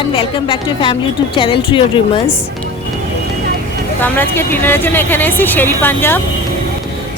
Everyone, welcome back to family YouTube channel trio dreamers. তো আমরা আজকে ডিনারের জন্য এখানে এসেছি শেরি পাঞ্জাব।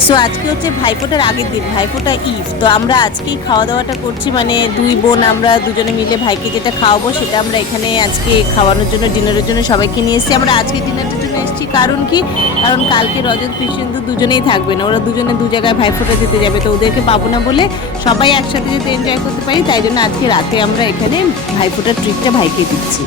সো আজকে হচ্ছে ভাইফোঁটার আগের দিন, ভাইফোঁটা ইভ। তো আমরা আজকেই খাওয়া দাওয়াটা করছি, মানে দুই বোন আমরা দুজনে মিলে ভাইকে যেটা খাওয়াবো সেটা আমরা এখানে আজকে খাওয়ানোর জন্য, ডিনারের জন্য সবাইকে নিয়ে এসেছি। আমরা আজকে ডিনারের জন্য এসেছি কারণ কি, কারণ কালকে রজত কৃষ্ণেন্দু দুজনেই থাকবে না, ওরা দুজনে দু জায়গায় ভাইফোঁটা দিতে যাবে, তো ওদেরকে পাবো না বলে সবাই একসাথে যেতে এনজয় করতে পারি, তাই জন্য আজকে রাতে আমরা এখানে ভাইফোঁটার ট্রিটটা ভাইকে দিচ্ছি।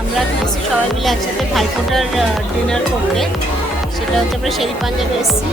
আমরা সবাই মিলে একসাথে ভাইফোঁটার ডিনার করতে, সেটা হচ্ছে আমরা শেরি পাঞ্জাবে এসেছি,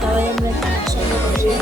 সবাই আমরা একসঙ্গে বসে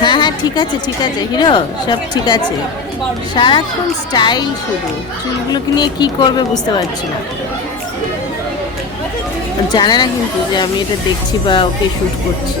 হ্যাঁ হ্যাঁ ঠিক আছে ঠিক আছে হিরো, সব ঠিক আছে। সারাক্ষণ স্টাইল, শুধু চুলগুলোকে নিয়ে কি করবে বুঝতে পারছি না। জানে না কিন্তু যে আমি এটা দেখছি বা ওকে শ্যুট করছি।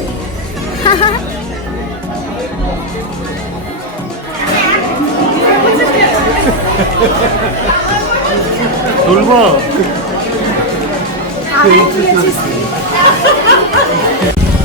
তুলবো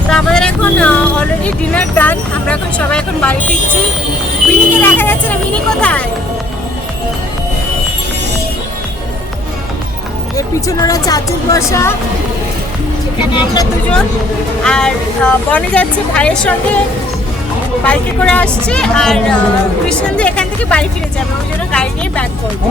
তো আমাদের এখন অলরেডি ডিনার ডান, আমরা এখন সবাই এখন বাড়ি ফিরছি। মিনিকে দেখা যাচ্ছে না, মিনি কোথায়? এর পিছনে ওরা চারজন বসা, এখানে আমরা দুজন, আর বনে যাচ্ছে ভাইয়ের সঙ্গে, বাইকে করে আসছে, আর কৃষ্ণেন্দু এখান থেকে বাড়ি ফিরে যাবে, ওই জন্য গাড়ি নিয়ে ব্যাক করবো।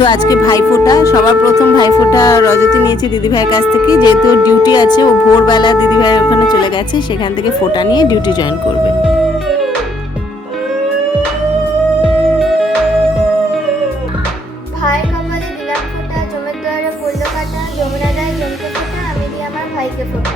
সো আজকে ভাইফোঁটা, সবার প্রথম ভাইফোঁটা রজতে নিয়েছে দিদিভাইয়ের কাছ থেকে, যেহেতু ওর ডিউটি আছে, ও ভোরবেলা দিদিভাইয়ের ওখানে চলে গেছে, সেখান থেকে ফোঁটা নিয়ে ডিউটি জয়েন করবে। ভাই কপালে দিলাম ফোঁটা, জমের দোয়ারে পড়লো কাটা, যমুনা দেয় জমকে ফোঁটা, আমি দিই আমার ভাইকে ফোঁটা।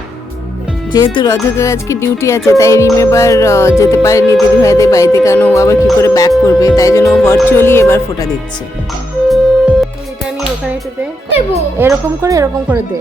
যেহেতু রজতের আজকে ডিউটি আছে, তাই রিম এবার যেতে পারেনি দিদিভাইদের বাড়িতে, কারণ ও আবার কি করে ব্যাক করবে, তাই জন্য ও ভার্চুয়ালি এবার ফোঁটা দিচ্ছে। এটা নিয়ে ওখানে দে, এরকম করে দে,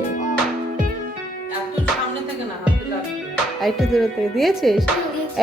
আরেকটু দূরে থেকে দিয়েছিস।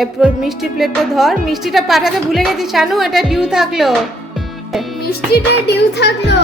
এরপর মিষ্টির প্লেটটা ধর, মিষ্টিটা পাঠাতে ভুলে গেছি শানু, এটা ডিউ থাকলো, মিষ্টিটা ডিউ থাকলো।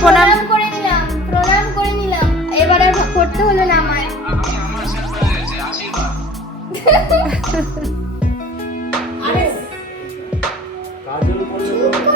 প্রণাম প্রণাম করে নিলাম, এবার আর করতে হলো না আমায়।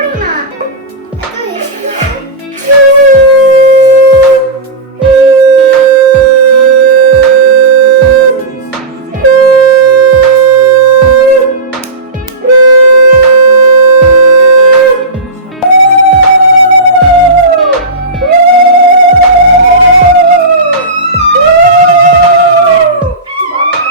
করো না,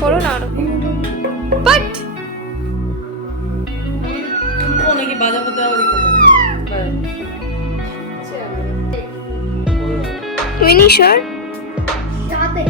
করো না ওরকম। বাট মিনি শর যাতে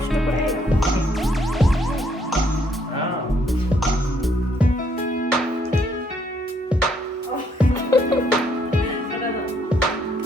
কষ্ট করে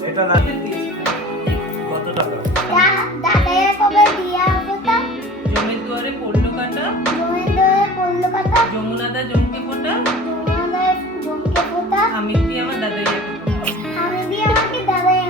এটা না কত টাকা দাদাইয়া কবে দিয়া কথা জমির দুয়ারে পড়লো কাটা জমিদার পড়লো কথা যমুনাদা জমকে ফোটা জমিদার জমকে পোতা আমি দিয়ে আমার দাদাইয়া আমি দিয়ে আমাকে দাদাইয়া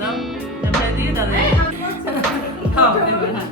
নাম আমরা দিয়ে দাদাইয়া খাও এবার হ্যাঁ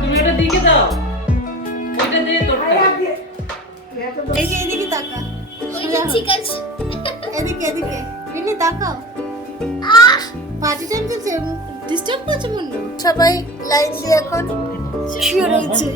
তুমি এটা দিকে দাও ওইটা দিয়ে তোরটা এই যে এদিকে তাকা ঠিক আছে এদিকে এদিকে বিনি তাকাও পার্টি টাইম চলছে ডিস্টার্ব করছে মনে সবাই লাইন দিয়ে এখন শুয়ে রয়েছে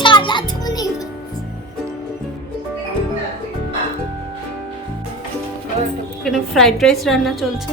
চালা তুমি এখানে ফ্রাইড রাইস রান্না চলছে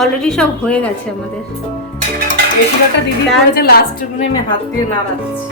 অলরেডি সব হয়ে গেছে আমাদের বেশিরভাগটা দিদি করেছে লাস্ট গুনে আমি হাত দিয়ে নাড়াচ্ছি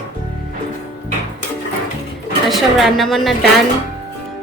আর সব রান্না বান্না ডান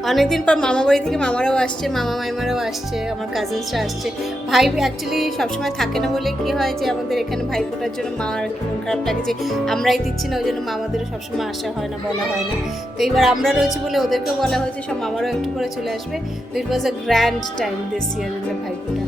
অনেকদিন পর মামা বাড়ি থেকে মামারাও আসছে মামা মাইমারাও আসছে আমার কাজিনসরা আসছে ভাই অ্যাকচুয়ালি সবসময় থাকে না বলে কি হয় যে আমাদের এখানে ভাই ফোটার জন্য মা আর কি মন খারাপ লাগে যে আমরাই দিচ্ছি না ওই জন্য মামাদেরও সবসময় আসা হয় না বলা হয় না তো এইবার আমরা রয়েছি বলে ওদেরকেও বলা হয়েছে সব মামারাও একটু করে চলে আসবে তো it was a grand time this year in the Bhai Phonta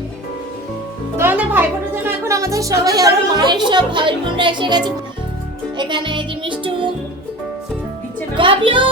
তো আমাদের ভাই ফোটার জন্য এখন আমাদের সবাই আরো মায়ের সব ভাই বোনরা এসে গেছে এখানে এই যে মিষ্টু বাবলু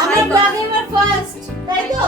আমরা ব্লগে এবার ফার্স্ট তাই তো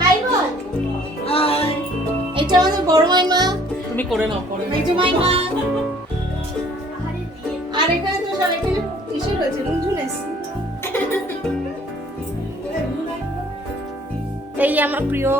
হাই বল আর এটা আমাদের বড় মাইমা তুমি করে নাও পরে মেজো মাইমা আর এখানে তো সব এখানে কিসের রয়েছে রুনঝুনেস এই আমার প্রিয়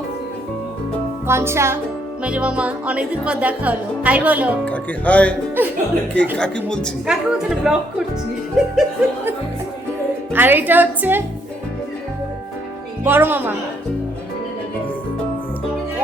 কনসা মেজো মামা অনেকদিন পর দেখা হলো হাই বলো কাকে হাই কে কাকে বলছি কাকে বলছে ব্লগ করছি আর এটা হচ্ছে বড় মামা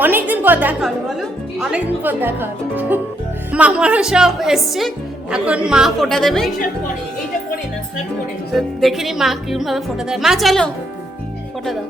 অনেকদিন পর দেখা হলো বলো অনেকদিন পর দেখা হলো মামারা সব এসছে এখন মা ফোঁটা দেবে তো দেখিনি মা কিরম ভাবে ফোঁটা দেয় মা চলো ফোঁটা দাও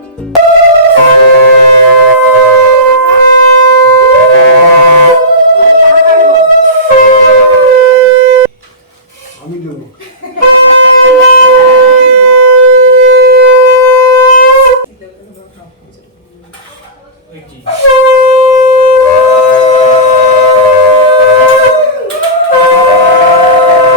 আমি দেবো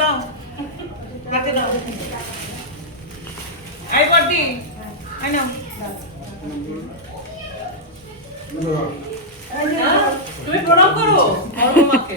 দাও হাতে দাও এই বডি আই নাও তুমি প্রণাম করো বড় মামাকে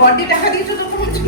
বডি টাকা দিয়েছো তো কোনো কিছু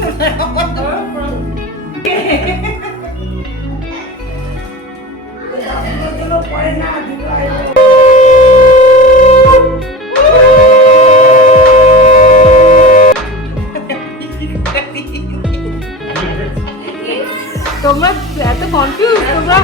তোমরা এত কনফিউজ তোমরা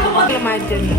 মায়ের জন্য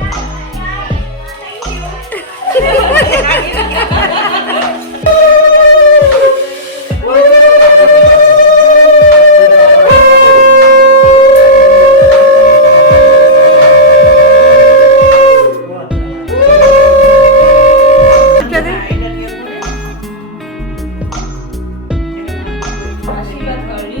আশীর্বাদ করি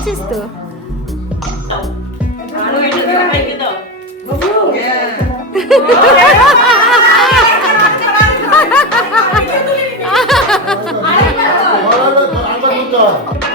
গেছিস তো? আরো এটা দাও, ভাইকে দাও।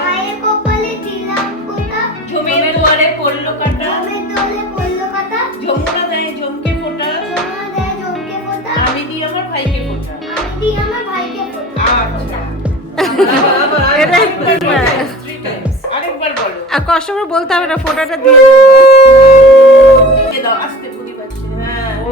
মায়ের কপালে তিলক ফোঁটা, ঝুমের দুয়ারে পড়লো কাটা, জমের দোলে পড়লো কাটা, যমুনা দেয় ঝুমকে ফোঁটা, যমুনা দেয় জমকে ফোঁটা, আমি দিই আমার ভাইকে ফোঁটা। আমি দিই আমার ভাইকে ফোঁটা। আচ্ছা। এটা একবার বল। 3 times। আরেকবার বলো। আর কষ্ট করে বলতে হবে না, ফোটাটা দিয়ে দিয়ে দাও, আস্তে পুরি বাজছে। হ্যাঁ। ও,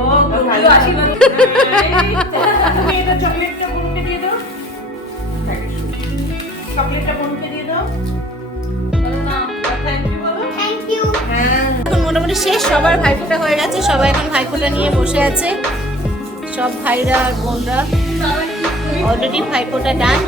ভালো আশীর্বাদ। তুমি এটা চকলেটটা বোনকে দিয়ে দাও। চকলেটটা বোনকে দিয়ে দাও। বলো না, থ্যাংক ইউ বলো। Thank you. হ্যাঁ। এখন মোটামুটি শেষ, সবার ভাইফোঁটা হয়ে গেছে, সবাই এখন ভাইফোঁটা নিয়ে বসে আছে, সব ভাইরা আর বোনরা অলরেডি ভাইফোঁটা ডান।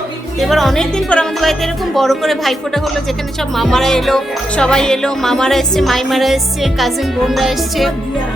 এবার অনেকদিন পর আমাদের বাড়িতে এরকম বড় করে ভাইফোঁটা হলো, যেখানে সব মামারা এলো, সবাই এলো, মামারা এসছে, মাইমারা এসছে, কাজিন বোনরা এসছে,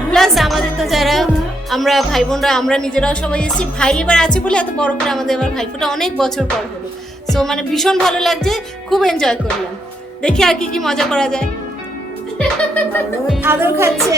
প্লাস আমাদের তো যারা আমরা ভাই বোনরা আমরা নিজেরাও সবাই এসেছি। ভাই এবার আছে বলে এত বড় করে আমাদের এবার ভাইফোঁটা অনেক বছর পর হলো। সো মানে ভীষণ ভালো লাগছে, খুব এনজয় করলাম। দেখি আর কি কি মজা করা যায়। আদর খাচ্ছে।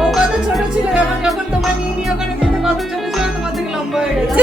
ও কত ছোট ছিল যখন যখন তোমরা নিয়ে নিয়ে ওখানে যেতে, কত ছোট ছিল, তোমার থেকে লম্বা হয়ে গেছে।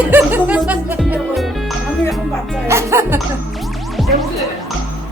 আমি এখন বাচ্চা হয়ে গেছি।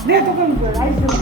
নে তো কোন করে রাইস দেবো।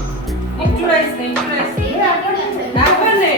একটু রাইস নেই, একটু রাইস নেই। একবার নে।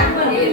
একবার নে।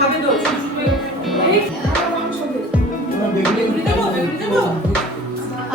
খাবে তো, শুশু করে। বেগুনি দেবো, বেগুনি দেবো।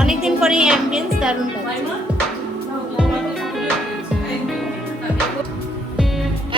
অনেকদিন পরে এই অ্যাম্বিয়েন্স দারুণ লাগছে।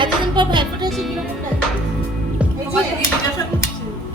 এতদিন পর ভাইফোঁটা এসে কিরকম লাগছে? এই যে,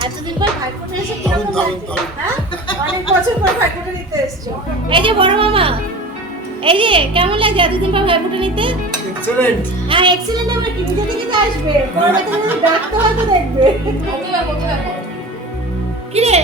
এতদিন পর ভাইফোঁটা এসে কিরকম লাগছে? হ্যাঁ? অনেক বছর পর ভাইফোঁটা নিতে এসছো। এই যে বড় মামা, এই যে কেমন লাগছে এতদিন পর ভাইফোঁটা নিতে? এক্সেলেন্ট। হ্যাঁ এক্সিলেন্ট, আমরা কি নিজে থেকে তো আসবে, পরে তো যদি ডাকতে হয় তো দেখবে। কি রে,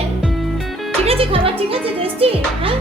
ঠিক আছে খাবার, ঠিক আছে টেস্টি? হ্যাঁ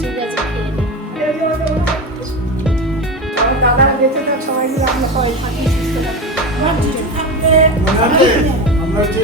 ঠিক আছে, খেয়ে নে। এই যে আমাদের আমার দাদা বেঁচে থাক, সবাই মিলে আমরা সবাই থাকি, সুস্থ থাকি। মনে আছে আমরা যে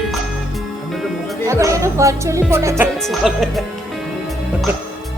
আমরা একটা মশা খেয়ে এখন তো ভার্চুয়ালি ফোটা চলছে,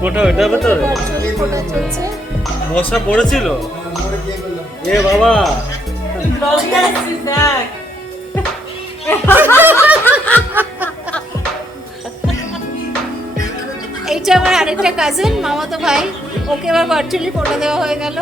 ওটা ওটা ভেতরে ভার্চুয়ালি ফোটা চলছে। মশা পড়েছিল। মরে গিয়ে করলাম। এ বাবা, এইটা আমার আরেকটা কাজিন, মামাতো ভাই, ওকে এবার ভার্চুয়ালি ফোটা দেওয়া হয়ে গেল।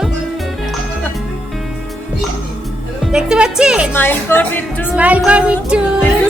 দেখতে পাচ্ছিস? স্মাইল কর বিট্টু, স্মাইল কর বিট্টু,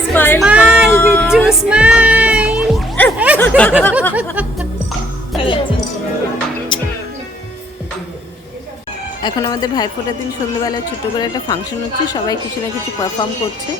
স্মাইল বিট্টু, স্মাইল। এখন আমাদের ভাইফোঁটার দিন সন্ধ্যেবেলায় ছোট্ট করে একটা ফাংশন হচ্ছে, সবাই কিছু না কিছু পারফর্ম করছে।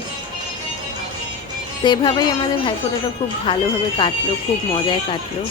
তো এভাবেই আমাদের ভাইফোঁটাটা খুব ভালোভাবে কাটলো, খুব মজায় কাটলো।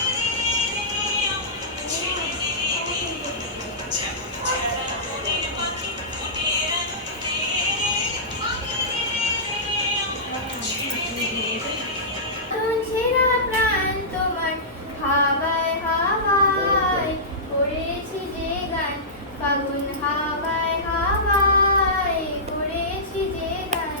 ছেঁড়া প্রাণ তোমার হাওয়ায় হাওয়ায় করেছি যে গান, ফাগুন হাওয়ায় হাওয়ায় করেছি যে গান,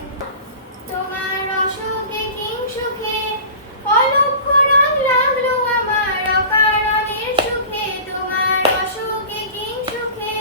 তোমার অসুখে কিংসুখে অলক্ষ রং লাগলো আমার অকারণের সুখে, তোমার অসুখে কিংসুখে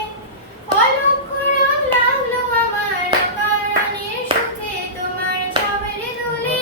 অলক্ষ রং লাগলো আমার অকারণের সুখে, তোমার ছবের দুলে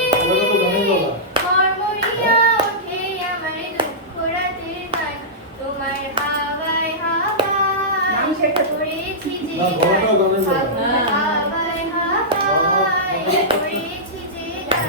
মরমরিয়া ওঠে আমার দুঃখ রাতের গান, তোমার হাওয়ায় হাওয়ায় করেছি যে গান, ফাগুন হাওয়ায় হাওয়ায় করেছি যে গান,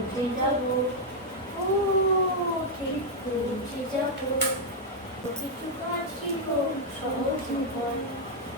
উঠে যাবো, ও ঠিক উঠে যাবো, কিছু কাজ ছিল সহজ নয়,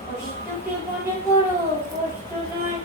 কষ্টকে মনে করো কষ্ট নয়,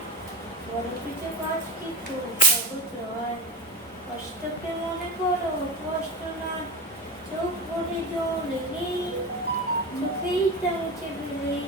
বড় কিছু কাজ কিন্তু সহজ নয়, কষ্টকে মনে করো কষ্ট নয়, চোখ ভরে জল এলেই চোখেই তা মুছে ফেলেই,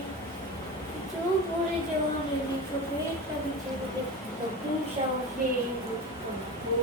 চোখ ভরে জল এলে চোখেই তা মুছে ফেলে, নতুন সাহসে উঠবো,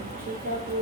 উঠে যাবো,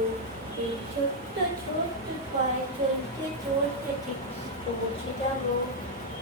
এই ছোট্ট ছোট্ট পায়ে চলতে চলতে ঠিক পৌঁছে যাবো,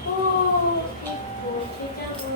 ও ঠিক পৌঁছে যাবো।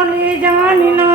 আমি জানি না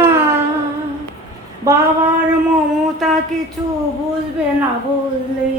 বাবার মমতা কিছু বুঝবে না বুঝলে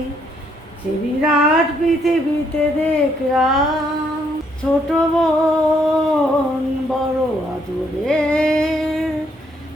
যে বিরাট পৃথিবীতে দেখলাম ছোট বোন বড় আদরে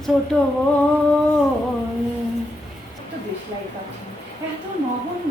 ছোট বোন। এত দেশলাই কাছে এত নগণ্য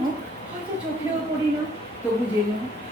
হয়তো চোখেও পড়ি না, তবু যেন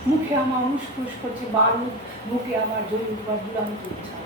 মুখে আমার উসখুস করছে বারুদ, মুখে আমার জড়িত বা দুরান্ত ইচ্ছা।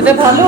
এটা ভালো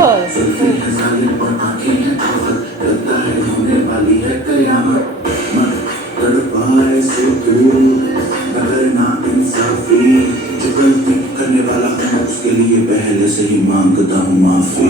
करने वाला हूँ उसके लिए पहले से ही मांगता हूँ माफी।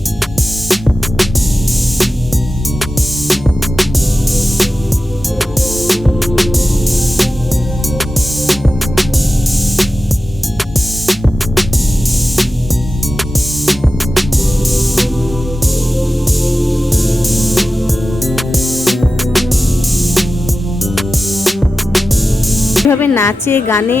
এভাবে নাচে গানে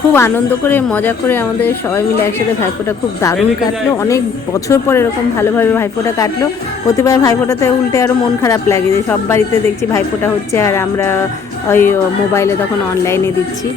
খুব আনন্দ করে মজা করে আমাদের সবাই মিলে একসাথে ভাইফোঁটা খুব দারুণ কাটলো। অনেক বছর পর এরকম ভালোভাবে ভাইফোঁটা কাটলো। প্রতিবার ভাইফোঁটাতে উল্টে আরও মন খারাপ লাগে যে সব বাড়িতে দেখছি ভাইফোঁটা হচ্ছে আর আমরা ওই মোবাইলে তখন অনলাইনে দিচ্ছি।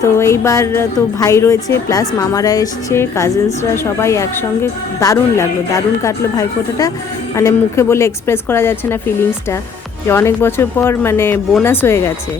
তো এইবার তো ভাই রয়েছে প্লাস মামারা এসছে, কাজিনসরা সবাই একসঙ্গে দারুণ লাগলো, দারুণ কাটলো ভাইফোঁটাটা। মানে মুখে বলে এক্সপ্রেস করা যাচ্ছে না ফিলিংসটা, যে অনেক বছর পর মানে বোনাস হয়ে গেছে,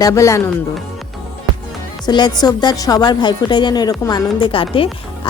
ডাবল আনন্দ। সো লেটস হোপ দ্যাট সবার ভাইফোঁটায় যেন এরকম আনন্দে কাটে,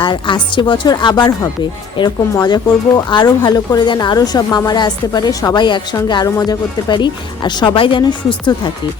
আর আসছে বছর আবার হবে এরকম মজা করব আরও ভালো করে, যেন আরও সব মামারা আসতে পারে, সবাই একসঙ্গে আরও মজা করতে পারি, আর সবাই যেন সুস্থ থাকি।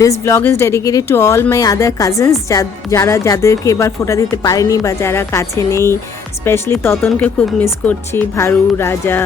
This blog is dedicated to all my other cousins, যাদেরকে এবার ফোঁটা দিতে পারিনি বা যারা কাছে নেই। স্পেশালি ততনকে খুব মিস করছি, ভারু, রাজা,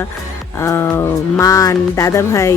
মান, দাদা ভাই,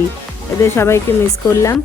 এদের সবাইকে মিস করলাম।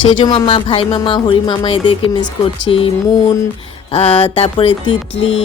সেজো মামা, ভাই মামা, হরি মামা এদেরকে মিস করছি, মুন, তারপরে তিতলি,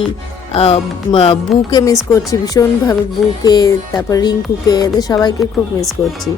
বুকে মিস করছি ভীষণভাবে, বুকে, তারপর রিঙ্কুকে, এদের সবাইকে খুব মিস করছি।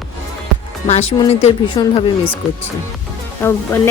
মাসিমণিতে ভীষণভাবে মিস করছি।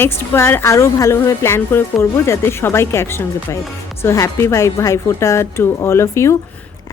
নেক্সট বার আরও ভালোভাবে প্ল্যান করে করব যাতে সবাইকে একসঙ্গে পাই। So happy Bhaiphonta to all of you.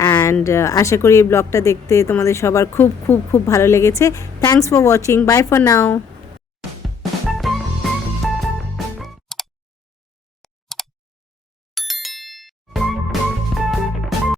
And আশা করি এই ব্লগটা দেখতে তোমাদের সবার খুব খুব খুব ভালো লেগেছে। Thanks for watching, bye for now.